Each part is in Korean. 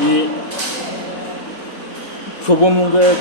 이 교보문고에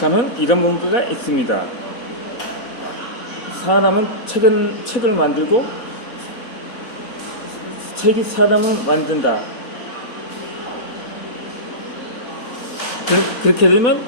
가면 이런 문구가 있습니다. 사람은 책을 만들고 책이 사람을 만든다. 그렇게 되면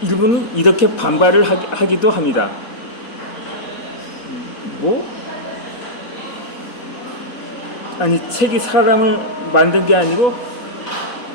일부는 이렇게 반발을 하기도 합니다. 아니, 책이 사람을 만든 게 아니고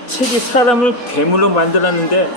책이 사람을 괴물로 만들었는데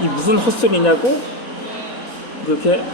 이 무슨 헛소리냐고 그렇게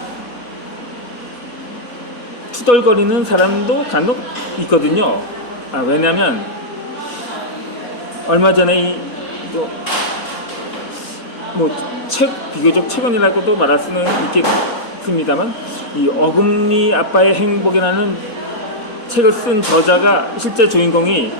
투덜거리는 사람도 간혹 있거든요. 왜냐면 얼마 전에 비교적 최근이라고도 말할 수는 있겠습니다만, 이 어금니 아빠의 행복이라는 책을 쓴 저자가 실제 주인공이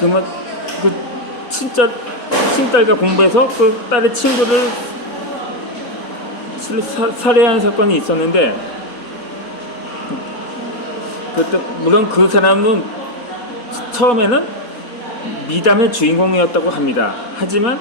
그 친딸과 공부해서 그 딸의 친구를 살해한 사건이 있었는데, 물론 그 사람은 처음에는 미담의 주인공이었다고 합니다. 하지만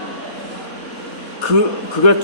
그가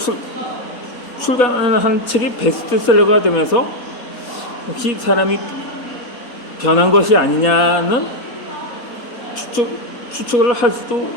출간한 책이 베스트셀러가 되면서 혹시 사람이 변한 것이 아니냐는 추측을 할 수도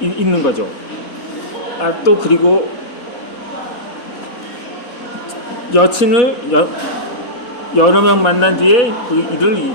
있는 거죠. 또 그리고 여친을 여러 명 만난 뒤에 이를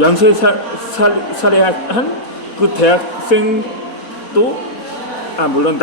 연쇄 살해한 그 대학생도 물론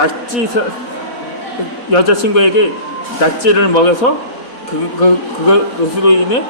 여자친구에게 낙지를 먹여서 그것으로 인해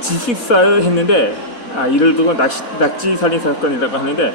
질식사를 했는데, 이를 두고 낙지 살인 사건이라고 하는데,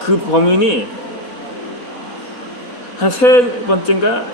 그 범인이 한 3번째인가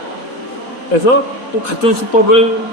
해서 또 같은 수법을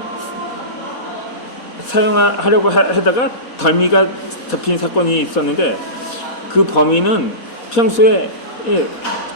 사용하려고 하다가 덜미가 잡힌 사건이 있었는데, 그 범인은 평소에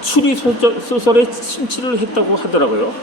추리 소설에 심취를 했다고 하더라고요.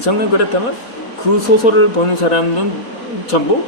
정말 그렇다면 그 소설을 보는 사람은 전부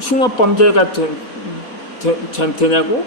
흉악범죄가 되냐고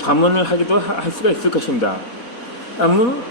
반문을 하기도 할 수가 있을 것입니다. 아무튼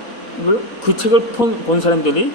그 책을 본 사람들이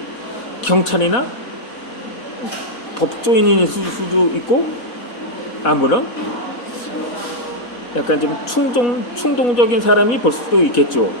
경찰이나 법조인일 수도 있고, 물론 약간 좀 충동적인 사람이 볼 수도 있겠죠.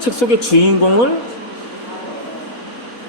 책 속의 주인공을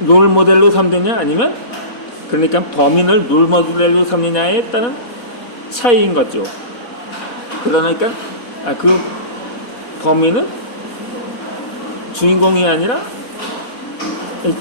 롤모델로 삼느냐, 아니면 그러니까 범인을 롤모델로 삼느냐에 따른 차이인 거죠. 그러니까 그 범인은 주인공이 아니라,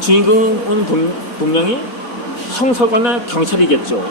주인공은 분명히 형사거나 경찰이겠죠.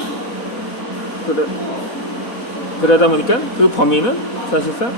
그러다 보니까 그 범인은 사실상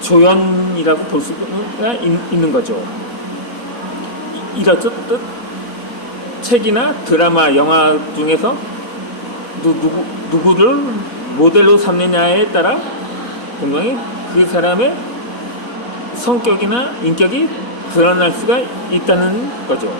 조연이라고 볼 수가 있는 거죠. 이렇듯 책이나 드라마, 영화 중에서 누구를 모델로 삼느냐에 따라 분명히 그 사람의 성격이나 인격이 드러날 수가 있다는 거죠.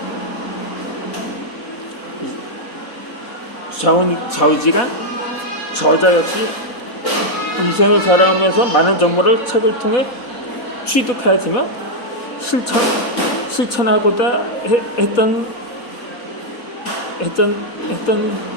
좌우지간 저자 역시 이생을 살아오면서 많은 정보를 책을 통해 취득하지만 실천하고자 했던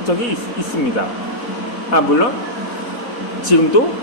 적이 있습니다. 물론 지금도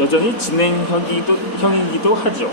여전히 진행형이기도 하죠.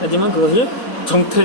하지만 그것이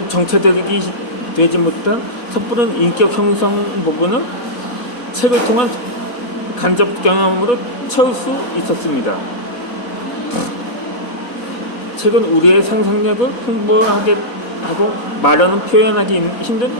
정체되지 못한 섣부른 인격 형성 부분은 책을 통한 간접 경험으로 채울 수 있었습니다. 책은 우리의 상상력을 풍부하게 하고 말로는 표현하기 힘든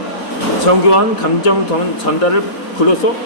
정교한 감정 전달을 글로서는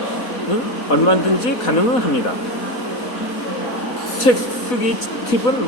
얼마든지 가능은 합니다. 책 쓰기 팁은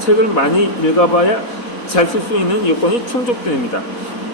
책을 많이 읽어봐야 잘 쓸 수 있는 요건이 충족됩니다.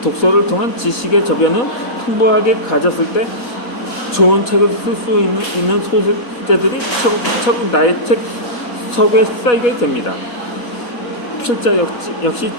독서를 통한 지식의 저변을 풍부하게 가졌을 때 좋은 책을 쓸 수 있는 소설자들이 차곡차곡 나의 책 서구에 쌓이게 됩니다. 필자 역시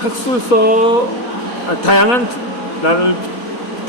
학술서 다양한 나를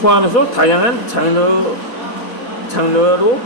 포함해서 다양한 장르의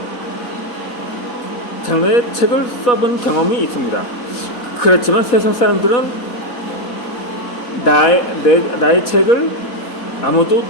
책을 써본 경험이 있습니다. 그렇지만 세상 사람들은 나의 책을 아무도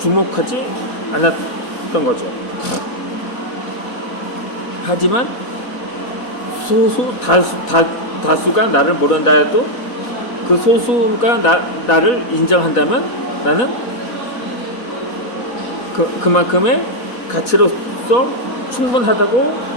주목하지 않았던 거죠. 하지만 다수가 나를 모른다 해도 그 소수가 나를 인정한다면 나는 그만큼의 가치로서 충분하다고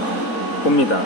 봅니다.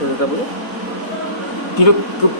그러다 보니 비록 그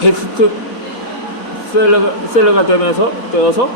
베스트셀러가 되어서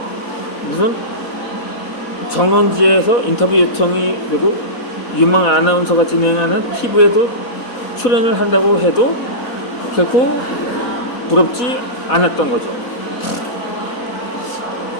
무슨 정원지에서 인터뷰 요청이 되고 유망 아나운서가 진행하는 TV에도 출연을 한다고 해도 결코 부럽지 않았던 거죠.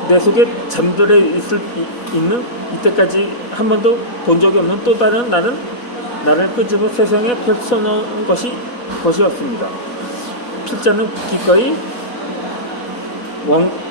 내 속에 잠들어 있는 이때까지 한 번도 본 적이 없는 또 다른 나를 끄집어 세상에 펼쳐놓은 것이었습니다. 필자는 기꺼이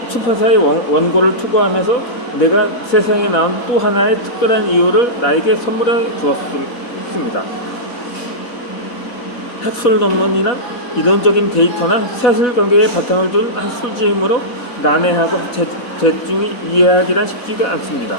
출판사의 원고를 투고하면서 내가 세상에 나온 또 하나의 특별한 이유를 나에게 선물해 주었습니다. 학술 논문이란 이론적인 데이터나 사실관계에 바탕을 둔 술지음으로 난해하고 대중이 이해하기란 쉽지가 않습니다.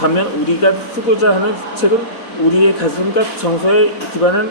반면 우리가 쓰고자 하는 책은 우리의 가슴과 정서에 기반한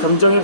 감정의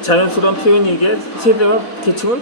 자연스러운 표현이기에 세대와 계층을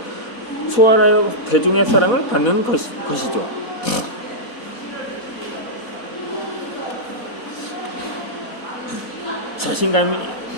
초월하여 대중의 사랑을 받는 것이죠.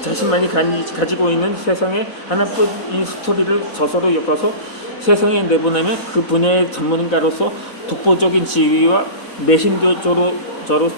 자신만이 가지고 있는 세상의 하나뿐인 스토리를 저서로 엮어서 세상에 내보내면 그 분야의 전문가로서 독보적인 지위와 메신저로서의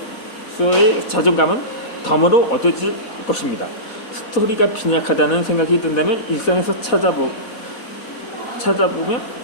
자존감은 덤으로 얻어질 것입니다. 스토리가 빈약하다는 생각이 든다면 일상에서 찾아보면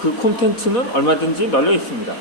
그 콘텐츠는 얼마든지 널려 있습니다.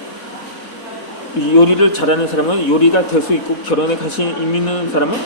요리를 잘하는 사람은 요리가 될 수 있고 결혼에 관심 있는 사람은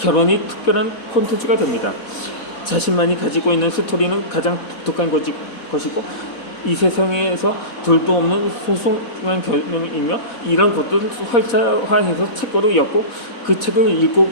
결혼이 특별한 콘텐츠가 됩니다. 자신만이 가지고 있는 스토리는 가장 독특한 것이고 이 세상에서 둘도 없는 소중한 경험이며 이런 것들을 활자화해서 책으로 엮고 그 책을 읽고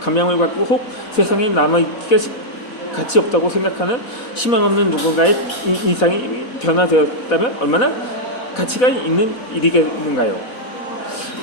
감명을 받고 혹 세상에 남아있기가 가치 없다고 생각하는 희망 없는 누군가의 인상이 변화되었다면 얼마나 가치가 있는 일이겠는가요?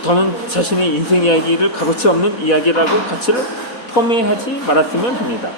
더는 자신의 인생 이야기를 값어치 없는 이야기라고 가치를 폄훼하지 말았으면 합니다.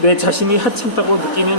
내 자신이 하찮다고 느끼는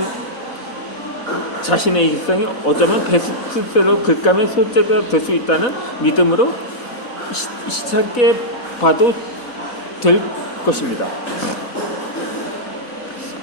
자신의 일상이 어쩌면 베스트셀러 글감의 소재가 될 수 있다는 믿음으로 시작해 봐도 될 것입니다.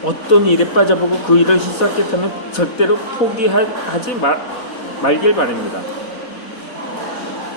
어떤 일에 빠져보고 그 일을 시작했다면 절대로 포기하지 말길 바랍니다.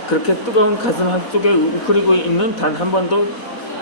그렇게 뜨거운 가슴 한쪽에 웅크리고 있는 단 한 번도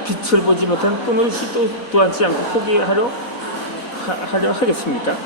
빛을 보지 못한 꿈을 시도도 하지 않고 포기하려 하겠습니까?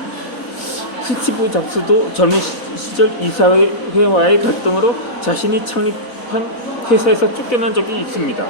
스티브 잡스도 젊은 시절 이사회와의 갈등으로 자신이 창립한 회사에서 쫓겨난 적이 있습니다.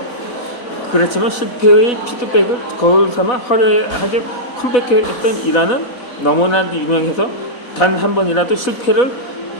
그렇지만 실패의 피드백을 거울 삼아 화려하게 컴백했던 일화는 너무나 유명해서 단 한 번이라도 실패를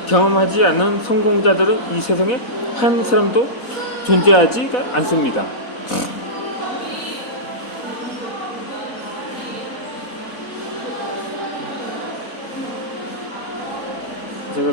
경험하지 않는 성공자들은 이 세상에 한 사람도 존재하지 않습니다.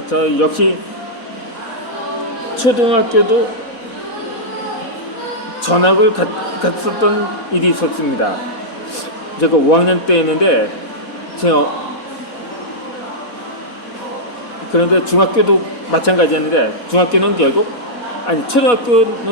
저 역시 초등학교도 전학을 갔었던 일이 있었습니다. 제가 5학년 때였는데 그런데 중학교도 마찬가지였는데 초등학교는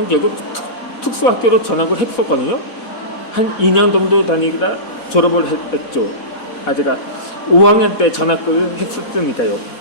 결국 특수학교로 전학을 했었거든요. 한 2년 정도 다니다 졸업을 했죠. 제가 5학년 때 전학을 했었으니까요.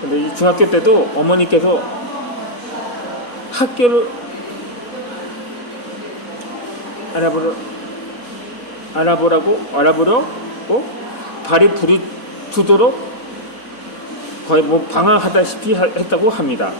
근데 이 중학교 때도 어머니께서 학교를 알아보라고 발이 부르도록 거의 방황하다시피 했다고 합니다.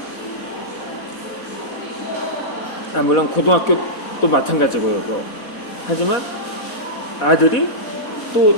물론 고등학교 또 마찬가지고요. 하지만 아들이 또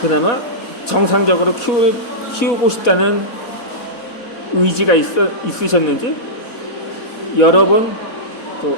그나마 정상적으로 키우고 싶다는 의지가 있으셨는지 여러 번 또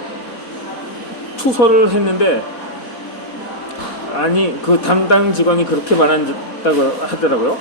투서를 했는데, 아니 그 담당 직원이 그렇게 말한다고 하더라고요.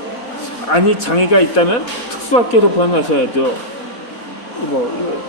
아니 장애가 있다면 특수학교로 보내셔야죠.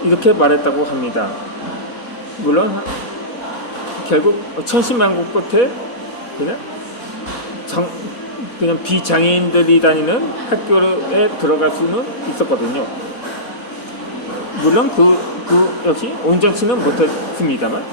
이렇게 말했다고 합니다. 물론 결국 천신만고 끝에 그냥 비장애인들이 다니는 학교에 들어갈 수는 있었거든요. 물론 그 역시 온전치는 못했습니다만,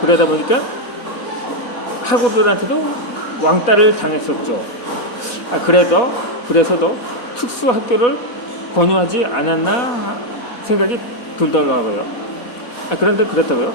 그러다 보니까 학우들한테도 왕따를 당했었죠. 그래서도 특수학교를 권유하지 않았나 생각이 들더라고요. 그런데 그렇다고요.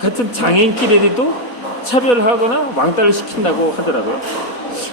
같은 장애인끼리도 차별하거나 왕따를 시킨다고 하더라고요.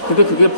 근데 그게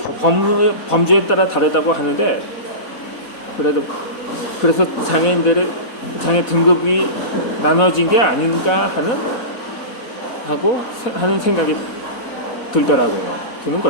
범죄에 따라 다르다고 하는데, 그래서 장애 등급이 나눠진 게 아닌가 하는 생각이 들더라고요. 드는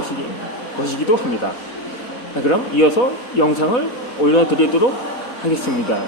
것이기도 합니다. 그럼 이어서 영상을 올려드리도록 하겠습니다.